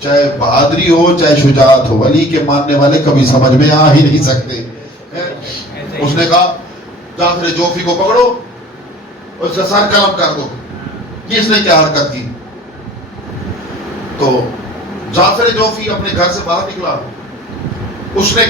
چاہے بہادری ہو چاہے شجاعت ہو, علی کے ماننے والے کبھی سمجھ میں آ ہی نہیں سکتے. اس نے کہا جعفر جوفی کو پکڑو, اس کا سر قلم کر دو. کس نے کیا حرکت کی؟ تو جعفر جوفی اپنے گھر سے باہر نکلا, اس نے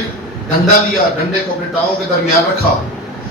ڈنڈا لیا, ڈنڈے کو اپنے ٹانگوں کے درمیان رکھا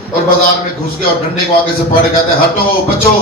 اور بازار میں گھس گیا اور ڈنڈے کو آگے سے پکڑ کہتے ہیں ہٹو بچو,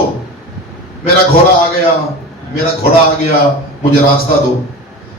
میرا گھوڑا آ گیا, میرا گھوڑا آ گیا, مجھے راستہ دو.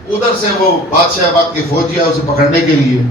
ادھر سے وہ بادشاہ وقت کے فوجی آئے اسے پکڑنے کے لیے.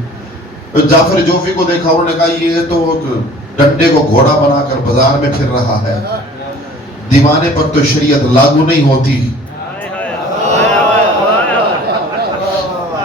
جعفر جوفی کو دیکھا, انہوں نے کہا یہ تو ڈنڈے کو گھوڑا بنا کر بازار میں پھر رہا ہے, دیوانے پر تو شریعت لاگو نہیں ہوتی.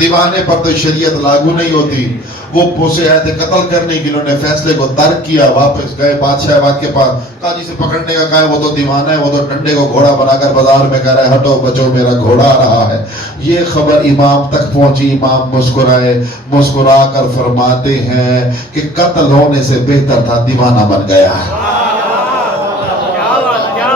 دیوانے پر تو شریعت لاگو نہیں ہوتی. وہ اسے آئے تھے قتل کرنے کے, انہوں نے فیصلے کو ترک کیا, واپس گئے بادشاہ وقت کے پاس. قاضی سے پکڑنے کا کہا وہ تو دیوانہ ہے, وہ تو ڈنڈے کو گھوڑا بنا کر بازار میں کہہ رہا ہے ہٹو بچو میرا گھوڑا آ رہا ہے. یہ خبر امام تک پہنچی. امام مسکرائے, مسکرا کر فرماتے ہیں کہ قتل ہونے سے بہتر تھا دیوانہ بن گیا.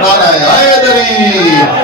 نعرہ حیدری.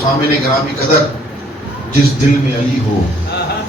سامعین گرامی قدر, جس دل میں علی ہو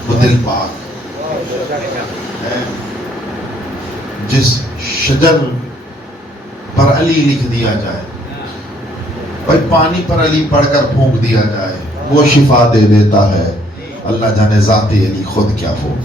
وہ دل پاک ہے. جس شجر پر علی لکھ دیا جائے, بھائی پانی پر علی پڑھ کر پھونک دیا جائے, وہ شفا دے دیتا ہے. اللہ جانے ذات علی خود کیا ہو.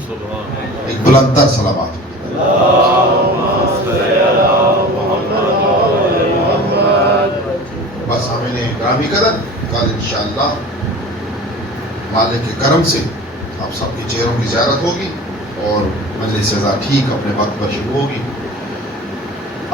ایک بلند تر سلامات. قدر کل انشاءاللہ مالک کے کرم سے آپ سب کے چہروں کی زیارت ہوگی اور مجلس سزا ٹھیک اپنے وقت پر شروع ہوگی.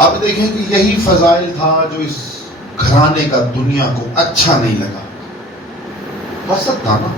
آپ دیکھیں کہ یہی فضائل تھا جو اس گھرانے کا دنیا کو اچھا نہیں لگا. حسد تھا نا.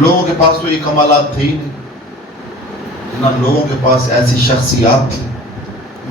لوگوں کے پاس تو یہ کمالات تھے ہی نہیں، نہ لوگوں کے پاس ایسی شخصیات تھی،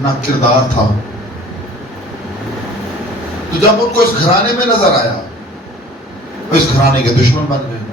نہ کردار تھا. تو جب ان کو اس گھرانے میں نظر آیا تو اس گھرانے کے دشمن بن گئے.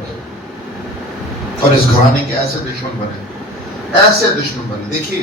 اور اس گھرانے کے ایسے دشمن بنے، ایسے دشمن بنے. دیکھیے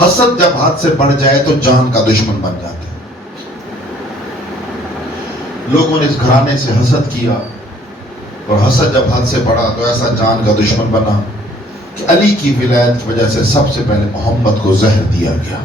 حسد جب ہاتھ سے بڑھ جائے تو جان کا دشمن بن جاتا ہے. لوگوں نے اس گھرانے سے حسد کیا اور حسد جب حد سے بڑھا تو ایسا جان کا دشمن بنا کہ علی کی ولایت کی وجہ سے سب سے پہلے محمد کو زہر دیا گیا.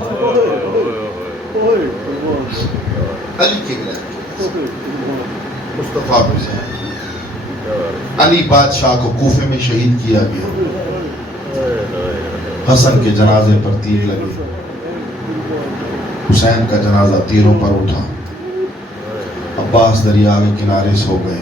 علی کی ولایت مصطفیٰ کو زہر. علی بادشاہ کو کوفے میں شہید کیا گیا. حسن کے جنازے پر تیر لگے، حسین کا جنازہ تیروں پر اٹھا، عباس دریا کے کنارے سو گئے،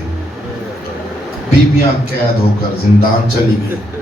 بیویاں قید ہو کر زندان چلی گئی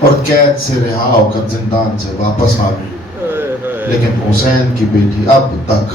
اور قید سے رہا ہو کر زندان سے واپس آ گئی، لیکن حسین کی بیٹی اب تک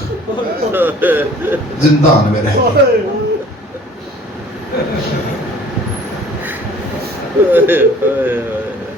زندان میں رہ گئی.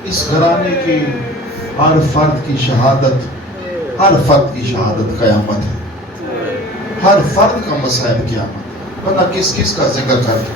اس گھرانے کی ہر فرد کی شہادت، ہر فرد کی شہادت قیامت ہے. ہر فرد کا مصائب قیامت. پتہ کس کس کا ذکر کرتے.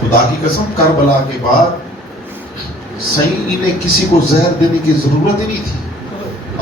خدا کی قسم کربلا کے بعد صحیح انہیں کسی کو زہر دینے کی ضرورت ہی نہیں تھی.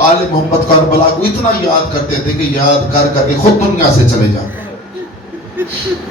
آل محمد کربلا کو اتنا یاد کرتے تھے کہ یاد کر کر کے خود دنیا سے چلے جاتے.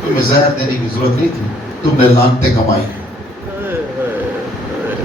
تمہیں زہر دینے کی ضرورت نہیں تھی، تم نے لعنتیں کمائی.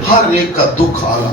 ہر ایک کا دکھ آلہ.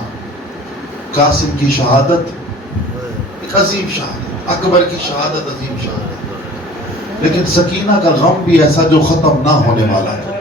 قاسم کی شہادت ایک عظیم شہادت، اکبر کی شہادت عظیم شہادت، لیکن سکینہ کا غم بھی ایسا جو ختم نہ ہونے والا تھا.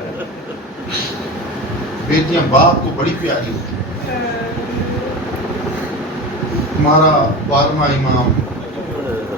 بیٹیاں باپ کو بڑی پیاری ہوتی. ہمارا 12واں امام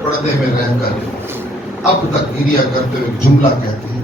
پردے میں رہ کر اب تک گریا کرتے ہوئے جملہ کہتے ہیں.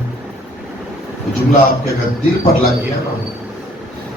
وہ جملہ آپ کے اگر دل پر لگ گیا نا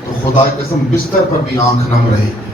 تو خدا کی قسم بستر پر بھی آنکھ نم رہے گی.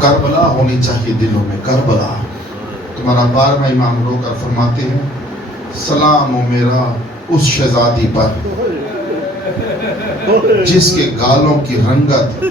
کربلا ہونی چاہیے دلوں میں. کربلا. تمہارا 12واں امام رو کر فرماتے ہیں سلام ہو میرا اس شہزادی پر جس کے گالوں کی رنگت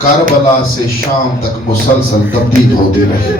کربلا سے شام تک مسلسل تبدیل ہوتے رہے.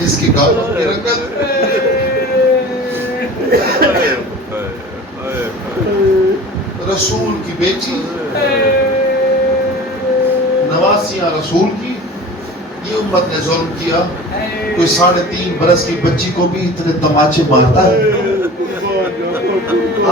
جس کے گالوں کی رنگت رسول کی بیٹی نواسیاں رسول کی. یہ امت نے ظلم کیا. کوئی 3.5 برس کی بچی کو بھی اتنے تماچے مارتا ہے.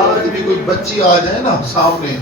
آج بھی کوئی بچی آ جائے نا سامنے،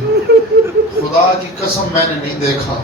خدا کی قسم میں نے نہیں دیکھا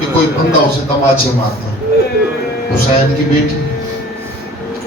کہ کوئی بندہ اسے تماچے مارتا. حسین کی بیٹی،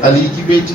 علی کی بیٹی،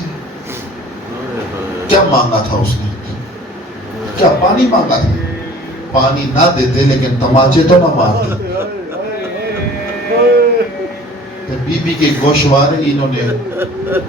کیا مانگا تھا اس نے؟ کیا پانی مانگا تھا؟ پانی نہ دیتے لیکن تماچے تو نہ مارتے. بی بی کے گوشوارے انہوں نے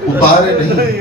اتارے نہیں،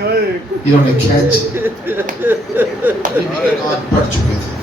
انہوں نے کھینچے. بی بی کے کان پھٹ چکے تھے.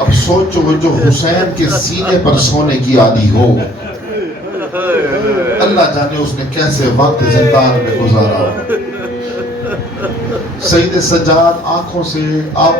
اب سوچو جو حسین کے سینے پر سونے کی عادی ہو، اللہ جانے اس نے کیسے وقت زندان میں گزارا ہو. سید سجاد آنکھوں سے آپ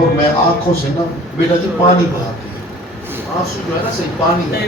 اور میں آنکھوں سے نا بیٹا جی پانی بہاتے ہیں. آنسو جو ہے نا صحیح پانی ہے،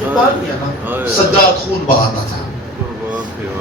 یہ پانی ہے نا. سجاد خون بہاتا تھا.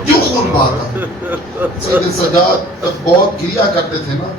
کیوں خون بہاتا تھا؟ سید سجاد بہت گریا کرتے تھے نا.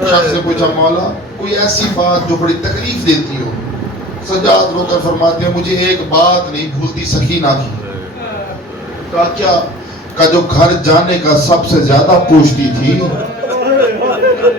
شخص نے پوچھا مولا کوئی ایسی بات جو بڑی تکلیف دیتی ہو؟ سجاد رو کر فرماتے ہیں مجھے ایک بات نہیں بھولتی سکینہ کی. کہا کیا؟ کا جو گھر جانے کا سب سے زیادہ پوچھتی تھی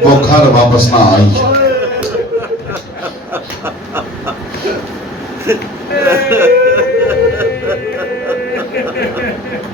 وہ گھر واپس نہ آئی.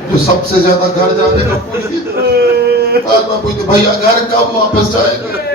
جو سب سے زیادہ گھر جانے کا پوچھتی تھی، اللہ پوچھتے بھیا گھر کب واپس جائے گا؟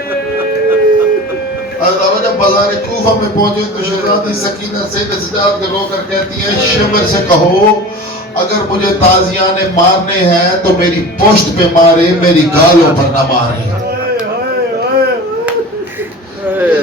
حضرت جب بازار کوفہ میں پہنچے تو شہزادی سکینہ سید سجاد کے رو کر کہتی ہیں شمر سے کہو اگر مجھے تازیانے مارنے ہیں تو میری پشت پہ مارے میری گالوں پر نہ مارے.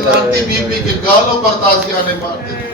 لانتی بی بی کے گالوں پر تازیانے مارتے تھے.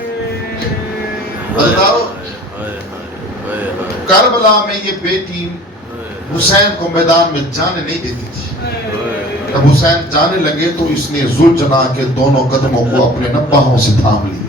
کربلا میں یہ بیٹی حسین کو میدان میں جانے نہیں دیتی تھی. جب حسین جانے لگے تو اس نے زلجنا کے دونوں قدموں کو اپنے باہوں سے تھام لیا.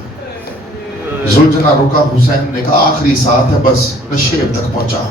زلجنا رکا. حسین نے کہا آخری ساتھ ہے بس نشیب تک پہنچا.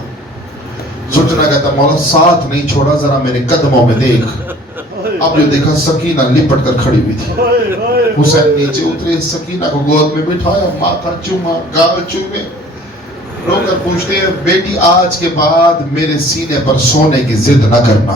زلجنا کہتا مولا ساتھ نہیں چھوڑا ذرا میرے قدموں میں دیکھ. اب جو دیکھا سکینہ لپٹ کر کھڑی ہوئی تھی. حسین نیچے اترے سکینہ کو گود میں بٹھایا ماتھا چوما گال چومے رو کر پوچھتے ہیں بیٹی آج کے بعد میرے سینے پر سونے کی ضد نہ کرنا.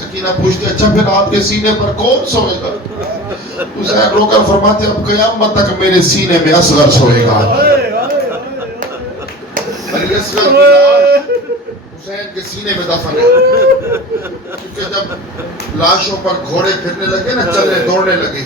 سکینہ پوچھتے اچھا پھر آپ کے سینے پر کون سوئے گا؟ حسین رو کر فرماتے اب قیامت تک میرے سینے میں اصغر سوئے گا. اصغر کی لاش حسین کے سینے میں دفن ہے. کیونکہ جب لاشوں پر گھوڑے پھرنے لگے نا چلنے دوڑنے لگے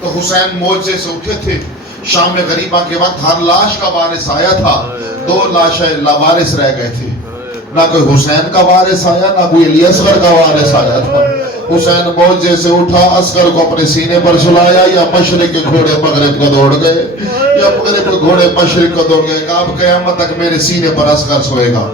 تو حسین موجے سے اٹھے تھے. شام میں غریبہ کے وقت ہر لاش کا وارث آیا تھا. 2 لاشیں لاوارث رہ گئے تھے. نہ کوئی حسین کا وارث آیا نہ کوئی علی اصغر کا وارث آیا تھا. حسین موجے سے اٹھا اصغر کو اپنے سینے پر سلایا. یا مشرق کے گھوڑے مغرب کو دوڑ گئے یا مغرب کے گھوڑے مشرق کو دوڑ گئے. کہا اب قیامت تک میرے سینے پر اصغر سوئے گا.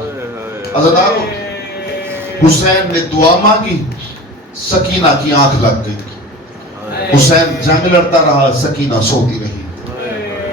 عزیزانو حسین نے دعا مانگی سکینہ کی آنکھ لگ گئی. حسین جنگ لڑتا رہا سکینہ سوتی رہی.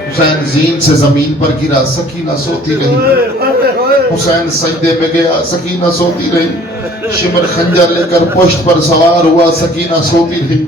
حسین زین سے زمین پر گرا سکینہ سوتی رہی. حسین سجدے میں گیا سکینہ سوتی رہی. شمر خنجر لے کر پشت پر سوار ہوا سکینہ سوتی رہی.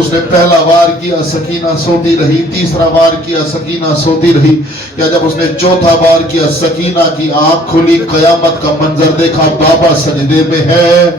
اس نے پہلا وار کیا سکینہ سوتی رہی. تیسرا وار کیا سکینہ سوتی رہی. یا جب اس نے چوتھا وار کیا سکینہ کی آنکھ کھلی. قیامت کا منظر دیکھا بابا سجدے میں ہے.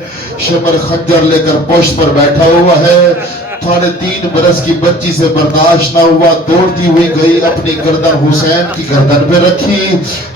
شمر خنجر لے کر پشت پر بیٹھا ہوا ہے. 3.5 برس کی بچی سے برداشت نہ ہوا. دوڑتی ہوئی گئی اپنی گردن حسین کی گردن پہ رکھی.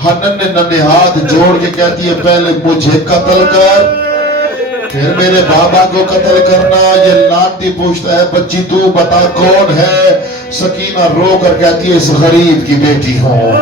ننھے ہاتھ جوڑ کے کہتی ہے پہلے مجھے قتل کر پھر میرے بابا کو قتل کرنا. یہ لانتی پوچھتا ہے بچی تو بتا کون ہے؟ سکینہ رو کر کہتی ہے اس غریب کی بیٹی ہوں.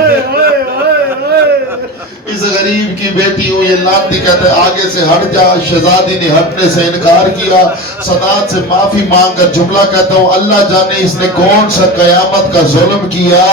اس غریب کی بیٹی ہوں. یہ لانتی کہتا ہے آگے سے ہٹ جا. شہزادی نے ہٹنے سے انکار کیا. سادات سے معافی مانگ کر جملہ کہتا ہوں اللہ جانے اس نے کون سا قیامت کا ظلم کیا.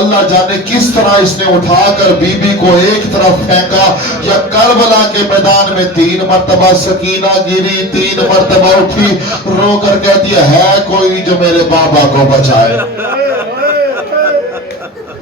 اللہ جانے کس طرح اس نے اٹھا کر بی بی کو ایک طرف پھینکا. یا کربلا کے میدان میں 3 مرتبہ سکینہ گری. 3 مرتبہ اٹھی رو کر کہتی ہے کوئی جو میرے بابا کو بچائے.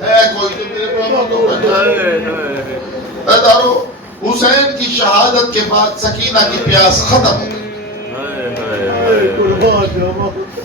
ہے کوئی جو میرے بابا کو بچائے. ادارو حسین کی شہادت کے بعد سکینہ کی پیاس ختم ہو گئی.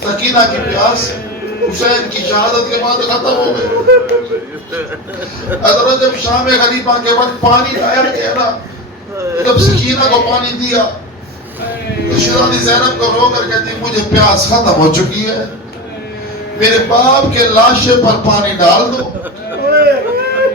سکینہ کی پیاس حسین کی شہادت کے بعد ختم ہو گئی. ادارو جب شام غریبہ کے وقت پانی لایا گیا نا جب سکینہ کو پانی دیا تو شہزادی زینب کو رو کر کہتی مجھے پیاس ختم ہو چکی ہے. میرے باپ کے لاشے پر پانی ڈال دو.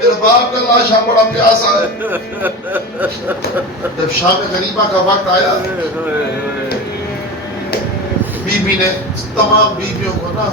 میرے باپ کا لاشا بڑا پیاسا ہے. جب شام غریبہ کا وقت آیا بی بی نے تمام بیویوں کو نا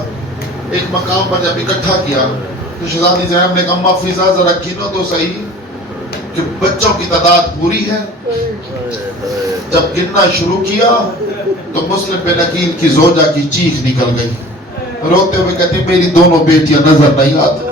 ایک مقام پر جب اکٹھا کیا تو شہزادی زینب نے کہا اما فضا ذرا گنو تو صحیح کہ بچوں کی تعداد پوری ہے. جب گننا شروع کیا تو مسلم بن عقیل کی زوجہ کی چیخ نکل گئی. روتے ہوئے کہتی میری دونوں بیٹیاں نظر نہیں آتی.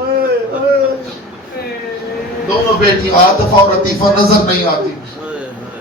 دونوں بیٹی عاطفہ اور عطیفہ نظر نہیں آتی.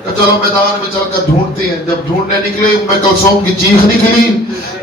کہ چلو میدان میں چل کر ڈھونڈتے ہیں. جب ڈھونڈنے نکلے ام کلثوم کی چیخ نکلی.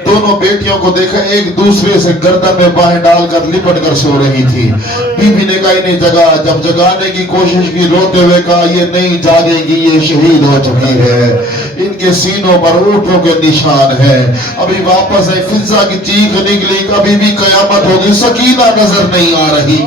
دونوں بیٹیوں کو دیکھا ایک دوسرے سے گردن میں بائیں ڈال کر لپٹ کر سو رہی تھی. بی بی نے کہا انہیں جگا. جب جگانے کی کوشش کی روتے ہوئے کہا یہ نہیں جاگے گی یہ شہید ہو چکی ہے. ان کے سینوں پر اونٹوں کے نشان ہیں. ابھی واپس ہے. فضا کی چیخ نکلی. کبھی بھی قیامت ہوگی. سکینہ نظر نہیں آ رہی.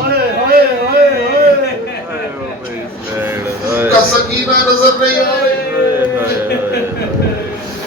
سکینہ نظر نہیں آ رہی.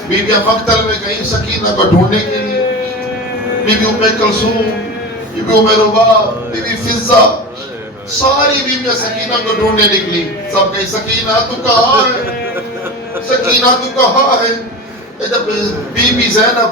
بی بی مقتل میں گئی سکینہ کو ڈھونڈنے کے لیے. بی بی ام کلثوم, بی بی ام رباب, بی بی فضا, ساری بیویاں سکینہ کو ڈھونڈنے نکلی. سب کہیں سکینہ تو کہاں ہے, سکینہ تو کہاں ہے. جب بی بی زینب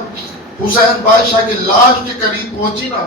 حسین بادشاہ کی لاش کے قریب پہنچی نا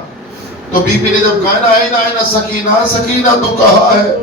تو بی بی نے جب کہا نا آئینہ سکینہ سکینہ تو کہا ہے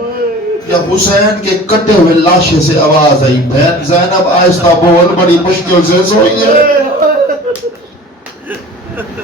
یا حسین کے کٹے ہوئے لاشے سے آواز آئی بہن زینب آہستہ بول بڑی مشکل سے سوئی ہے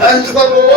آہستہ بول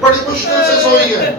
بڑی مشکل سے سوئی ہے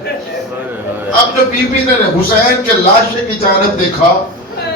اب جو بی بی نے حسین کے لاشے کی جانب دیکھا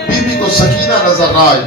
بی بی کو سکینہ نظر نہ آئی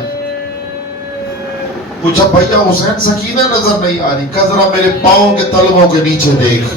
پوچھا بھیا حسین سکینہ نظر نہیں آ رہی کہ ذرا میرے پاؤں کے تلووں کے نیچے دیکھ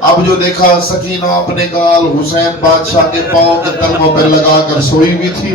اب جو دیکھا سکینہ اپنے گال حسین بادشاہ کے پاؤں کے تلووں پہ لگا کر سوئی بھی تھی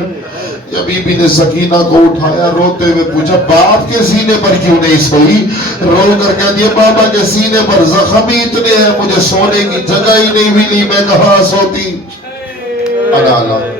یا بی بی نے سکینہ کو اٹھایا روتے ہوئے پوچھا باپ کے سینے پر کیوں نہیں سوئی رو کر کہہ دیا بابا کے سینے پر زخم ہی اتنے ہیں مجھے سونے کی جگہ ہی نہیں ملی میں کہاں سوتی اللہ اللہ